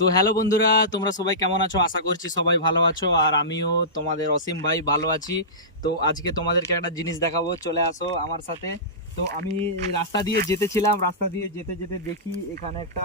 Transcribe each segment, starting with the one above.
তো হ্যালো বন্ধুরা, তোমরা সবাই কেমন আছো? আশা করছি সবাই ভালো আছো, আর আমিও তোমাদের অসীম ভাই ভালো আছি। তো আজকে তোমাদেরকে একটা জিনিস দেখাবো, চলে আসো আমার সাথে। তো আমি রাস্তা দিয়ে যেতেছিলাম, রাস্তা দিয়ে যেতে যেতে দেখি এখানে একটা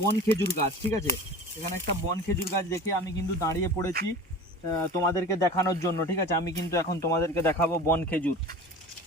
বন খেজুর গাছ, ঠিক আছে। এখানে একটা বন খেজুর গাছ দেখে আমি কিন্তু দাঁড়িয়ে পড়েছি তোমাদেরকে দেখানোর জন্য, ঠিক আছে। আমি কিন্তু এখন তোমাদেরকে দেখাবো বন খেজুর।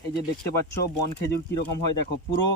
এই যে দেখতে পাচ্ছ বন খেজুর কীরকম হয় দেখো, পুরো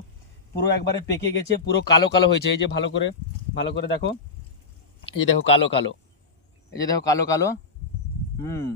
পুরো একবারে পেকে গেছে, পুরো কালো কালো হয়েছে। এই যে ভালো করে দেখো, এই যে দেখো কালো কালো, এই যে দেখো কালো কালো। হুম,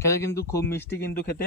খেতে কিন্তু খুব মিষ্টি, কিন্তু খেতে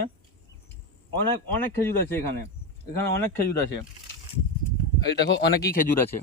অনেক অনেক খেজুর আছে এখানে, এখানে অনেক খেজুর আছে। এই দেখো অনেকই খেজুর আছে,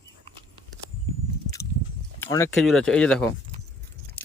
অনেক খেজুর আছে। এই যে দেখো,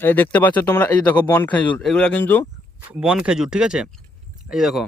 এই দেখতে পাচ্ছ তোমরা, এই যে দেখো বন খেজুর, এগুলো কিন্তু বন খেজুর, ঠিক আছে। এই দেখো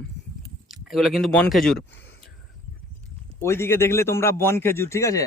এগুলো কিন্তু বন খেজুর। ওইদিকে দেখলে তোমরা বন খেজুর, ঠিক আছে,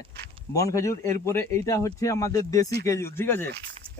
বন খেজুর। এরপরে এইটা হচ্ছে আমাদের দেশি খেজুর, ঠিক আছে।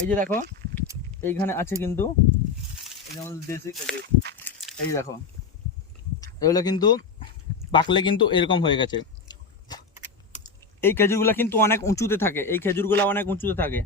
এই যে দেখো এইখানে আছে কিন্তু, এই যে আমাদের দেশি খেজুর। এই দেখো এগুলো কিন্তু পাকলে কিন্তু এরকম হয়ে গেছে। এই খেজুরগুলো কিন্তু অনেক উঁচুতে থাকে, এই খেজুরগুলো অনেক উঁচুতে থাকে।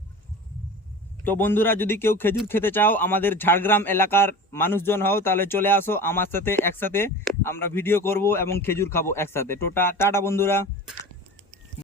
তো বন্ধুরা, যদি কেউ খেজুর খেতে চাও, আমাদের ঝাড়গ্রাম এলাকার মানুষজন হও, তাহলে চলে আসো আমার সাথে, একসাথে আমরা ভিডিও করব এবং খেজুর খাবো একসাথে। টাটা বন্ধুরা।